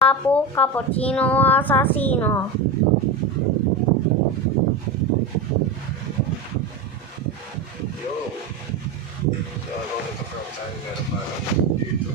Capo, cappuccino, assassino. Yo. So, nag-confirm tayo meron pa dito.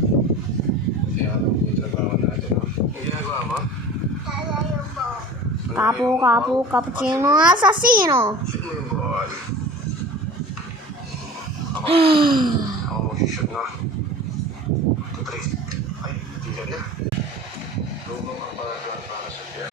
Kaya alam mo yung trabaho natin. Ang ginagawa mo? Capo, capo, cappuccino, assassino. Shoot mo yung ball. Ako mag-shoot na. 2, 3. Ay, hindi na. Lubang ang para sa pier.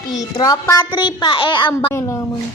Pitro, patri pa ang banglaman.